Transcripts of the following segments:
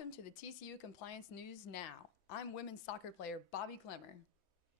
welcome to the TCU Compliance News Now. I'm women's soccer player Bobby Clemmer.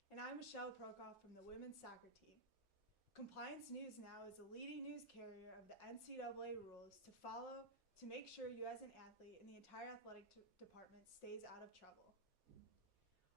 And I'm Michelle Prokoff from the women's soccer team. Compliance News Now is a leading news carrier of the NCAA rules to follow to make sure you as an athlete and the entire athletic department stays out of trouble.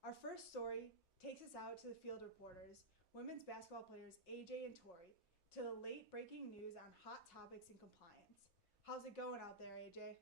Our first story takes us out to the field reporters, women's basketball players AJ and Tori, to the late breaking news on hot topics in compliance. How's it going out there, AJ?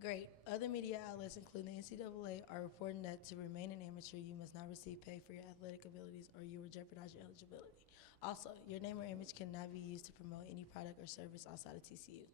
Great. Other media outlets, including the NCAA, are reporting that to remain an amateur, you must not receive pay for your athletic abilities or you will jeopardize your eligibility. Also, your name or image cannot be used to promote any product or service outside of TCU.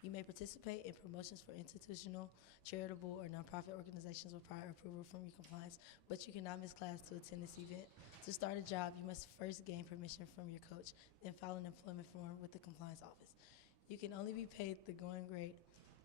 You may participate in promotions for institutional, charitable, or nonprofit organizations with prior approval from your compliance, but you cannot miss class to attend this event. To start a job, you must first gain permission from your coach, then file an employment form with the compliance office. You can only be paid the going rate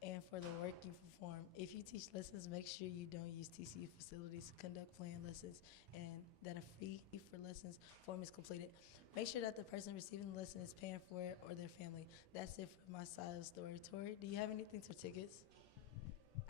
and for the work you perform. If you teach lessons, make sure you don't use TCU facilities to conduct planned lessons and that a fee for lessons form is completed. Make sure that the person receiving the lesson is paying for it or their family. That's it for my side of the story. Tori, do you have anything for tickets?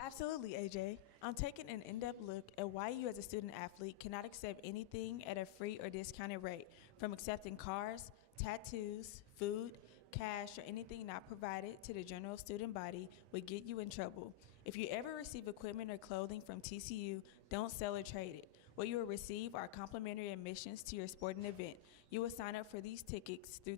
Absolutely, AJ. I'm taking an in-depth look at why you as a student athlete cannot accept anything at a free or discounted rate, from accepting cars, tattoos, food, cash, or anything not provided to the general student body would get you in trouble. If you ever receive equipment or clothing from TCU, don't sell or trade it. What you will receive are complimentary admissions to your sporting event. You will sign up for these tickets through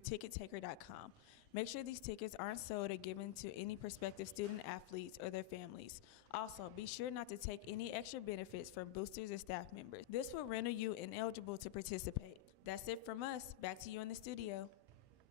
TicketTaker.com. Make sure these tickets aren't sold or given to any prospective student athletes or their families. Also, be sure not to take any extra benefits from boosters or staff members. This will render you ineligible to participate. That's it from us. Back to you in the studio.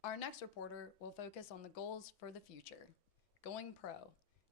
Our next reporter will focus on the goals for the future, going pro.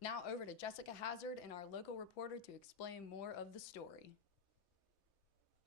Now over to Jessica Hazard and our local reporter to explain more of the story.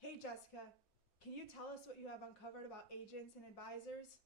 Hey Jessica, can you tell us what you have uncovered about agents and advisors?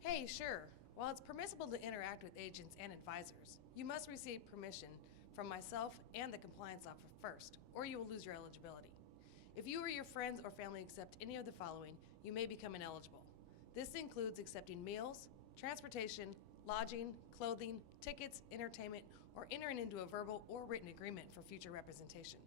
Hey, sure. While it's permissible to interact with agents and advisors, you must receive permission from myself and the compliance officer first, or you will lose your eligibility. If you or your friends or family accept any of the following, you may become ineligible. This includes accepting meals, transportation, lodging, clothing, tickets, entertainment, or entering into a verbal or written agreement for future representation.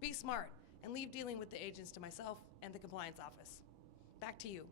Be smart and leave dealing with the agents to myself and the compliance office. Back to you.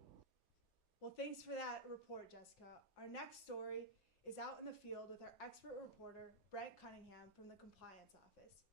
Well, thanks for that report, Jessica. Our next story is out in the field with our expert reporter, Brent Cunningham from the compliance office.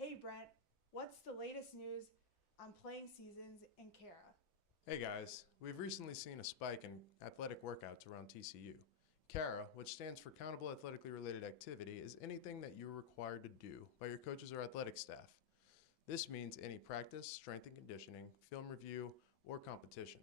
Hey, Brent, what's the latest news on playing seasons in CARA? Hey guys, we've recently seen a spike in athletic workouts around TCU. CARA, which stands for Countable Athletically Related Activity, is anything that you're required to do by your coaches or athletic staff. This means any practice, strength and conditioning, film review, or competition.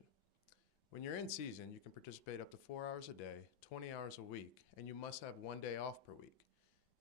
When you're in season, you can participate up to 4 hours a day, 20 hours a week, and you must have 1 day off per week.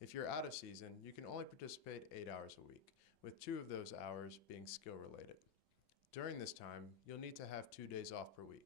If you're out of season, you can only participate 8 hours a week, with 2 of those hours being skill related. During this time, you'll need to have 2 days off per week.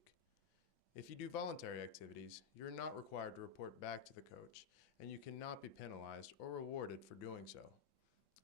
If you do voluntary activities, you're not required to report back to the coach, and you cannot be penalized or rewarded for doing so.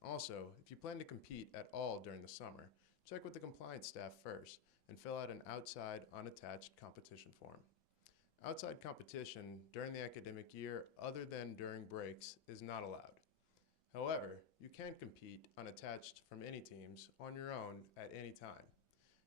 Also, if you plan to compete at all during the summer, check with the compliance staff first and fill out an outside, unattached competition form. Outside competition during the academic year, other than during breaks, is not allowed. However, you can compete unattached from any teams on your own at any time.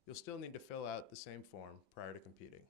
You'll still need to fill out the same form prior to competing.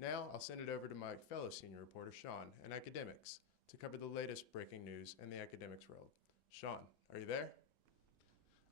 Now, I'll send it over to my fellow senior reporter, Sean, in academics, to cover the latest breaking news in the academics world. Sean, are you there?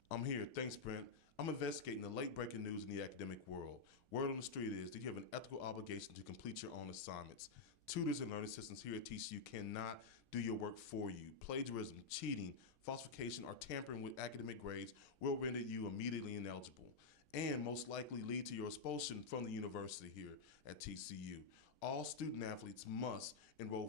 I'm here. Thanks, Brent. I'm investigating the late breaking news in the academic world. Word on the street is that you have an ethical obligation to complete your own assignments. Tutors and learning assistants here at TCU cannot do your work for you. Plagiarism, cheating, falsification, or tampering with academic grades will render you immediately ineligible and most likely lead to your expulsion from the university here at TCU. All student athletes must enroll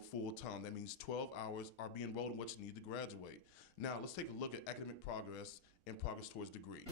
full-time. That means 12 hours or be enrolled in what you need to graduate. Now, let's take a look at academic progress and progress towards degree.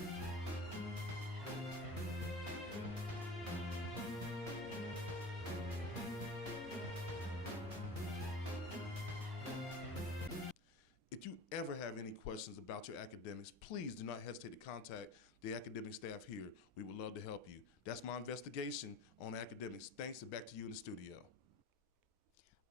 If you ever have any questions about your academics, please do not hesitate to contact the academic staff here. We would love to help you. That's my investigation on academics. Thanks, and back to you in the studio.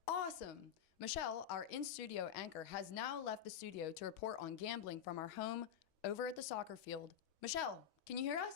Awesome! Michelle, our in-studio anchor, has now left the studio to report on gambling from our home over at the soccer field. Michelle, can you hear us?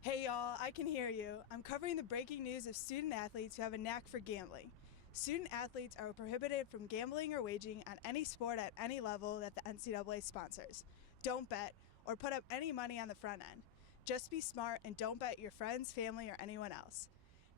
Hey y'all, I can hear you. I'm covering the breaking news of student athletes who have a knack for gambling. Student athletes are prohibited from gambling or wagering on any sport at any level that the NCAA sponsors. Don't bet or put up any money on the front end. Just be smart and don't bet your friends, family, or anyone else.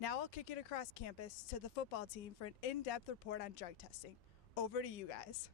Now I'll kick it across campus to the football team for an in-depth report on drug testing. Over to you guys.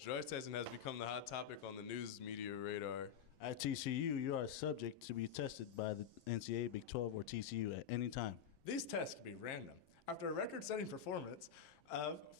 Drug testing has become the hot topic on the news media radar. At TCU, you are subject to be tested by the NCAA, Big 12, or TCU at any time. These tests can be random. After a record-setting performance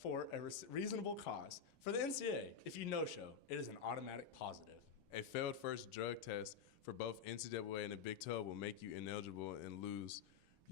for a reasonable cause, for the NCAA, if you no-show, it is an automatic positive. A failed first drug test for both NCAA and the Big 12 will make you ineligible and lose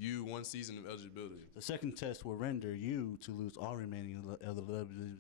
you 1 season of eligibility. The second test will render you to lose all remaining eligibility.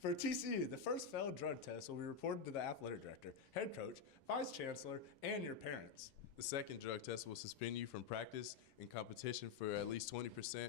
For TCU, the first failed drug test will be reported to the athletic director, head coach, vice chancellor, and your parents. The second drug test will suspend you from practice and competition for at least 20%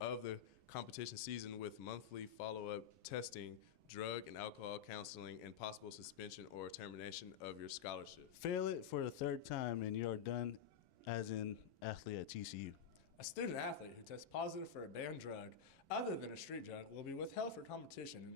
of the competition season with monthly follow-up testing, drug and alcohol counseling, and possible suspension or termination of your scholarship. Fail it for the third time and you are done as an athlete at TCU. A student athlete who tests positive for a banned drug other than a street drug will be withheld for competition in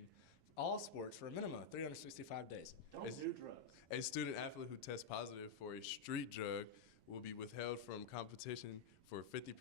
all sports for a minimum of 365 days. Don't do drugs. A student athlete who tests positive for a street drug will be withheld from competition for 50%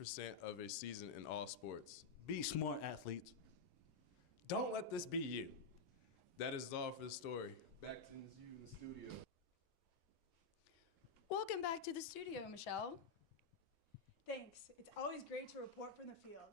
of a season in all sports. Be smart, athletes. Don't let this be you. That is all for the story. Back to you in the studio. Welcome back to the studio, Michelle. Thanks. It's always great to report from the field.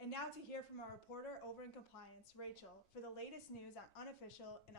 And now to hear from our reporter over in compliance, Rachel, for the latest news on unofficial and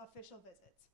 official visits.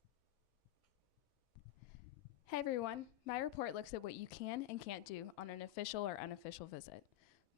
Hey everyone, my report looks at what you can and can't do on an official or unofficial visit.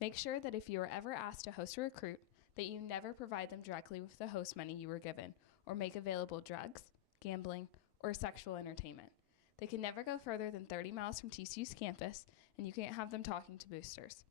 Make sure that if you are ever asked to host a recruit, that you never provide them directly with the host money you were given, or make available drugs, gambling, or sexual entertainment. They can never go further than 30 miles from TCU's campus, and you can't have them talking to boosters.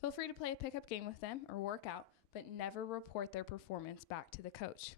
Feel free to play a pickup game with them or work out, but never report their performance back to the coach.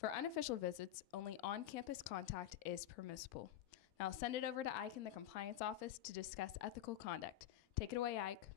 For unofficial visits, only on-campus contact is permissible. Now I'll send it over to Ike in the compliance office to discuss ethical conduct. Take it away, Ike.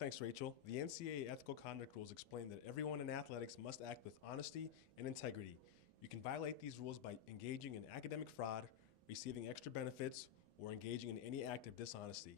Thanks, Rachel. The NCAA ethical conduct rules explain that everyone in athletics must act with honesty and integrity. You can violate these rules by engaging in academic fraud, receiving extra benefits, or engaging in any act of dishonesty.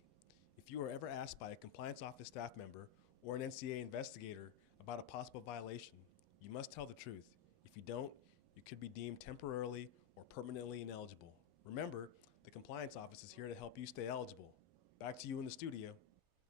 If you are ever asked by a compliance office staff member or an NCAA investigator about a possible violation, you must tell the truth. If you don't, you could be deemed temporarily or permanently ineligible. Remember, the compliance office is here to help you stay eligible. Back to you in the studio.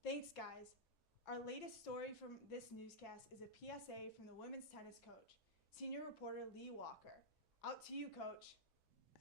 Thanks, guys. Our latest story from this newscast is a PSA from the women's tennis coach, senior reporter Lee Walker. Out to you, coach.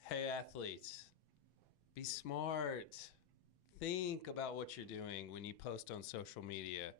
Hey, athletes. Be smart. Think about what you're doing when you post on social media.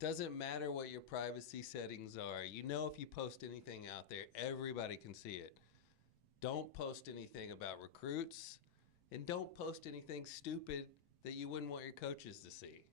Doesn't matter what your privacy settings are. You know, if you post anything out there, everybody can see it. Don't post anything about recruits, and don't post anything stupid that you wouldn't want your coaches to see,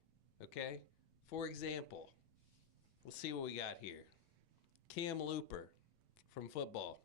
okay? For example, we'll see what we got here. Cam Looper from football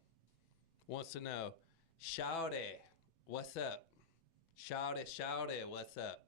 wants to know, Shawty, what's up? Shawty, what's up?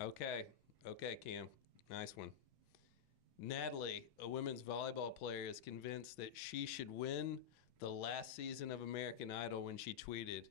Okay, Cam, nice one. Natalie, a women's volleyball player, is convinced that she should win the last season of American Idol when she tweeted,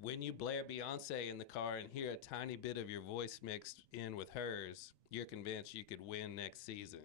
when you blare Beyonce in the car and hear a tiny bit of your voice mixed in with hers, you're convinced you could win next season.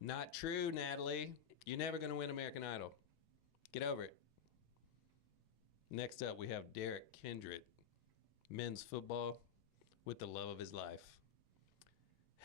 Not true, Natalie. You're never going to win American Idol. Get over it. Next up, we have Derek Kendrick, men's football with the love of his life.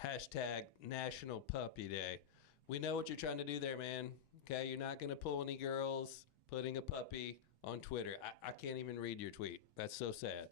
Hashtag National Puppy Day. We know what you're trying to do there, man. Okay, you're not going to pull any girls putting a puppy on Twitter. I can't even read your tweet. That's so sad.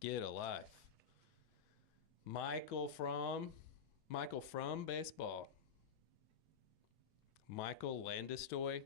Get a life. Michael from baseball. Michael Landestoy.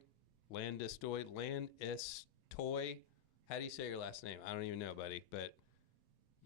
How do you say your last name? I don't even know, buddy. But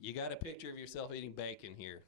you got a picture of yourself eating bacon here.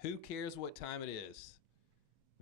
Who cares what time it is?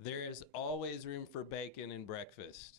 There is always room for bacon in breakfast.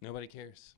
Nobody cares.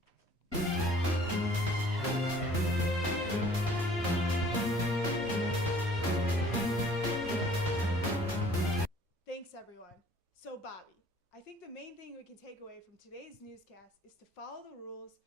Thanks, everyone. So, Bobby, I think the main thing we can take away from today's newscast is to follow the rules,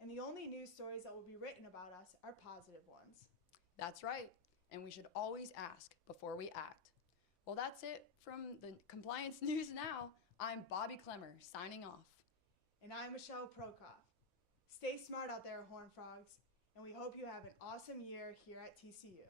and the only news stories that will be written about us are positive ones. That's right, and we should always ask before we act. Well, that's it from the Compliance News Now. I'm Bobby Clemmer, signing off. And I'm Michelle Prokoff. Stay smart out there, Horned Frogs, and we hope you have an awesome year here at TCU.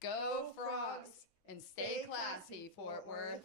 Go Frogs, and stay classy, Fort Worth.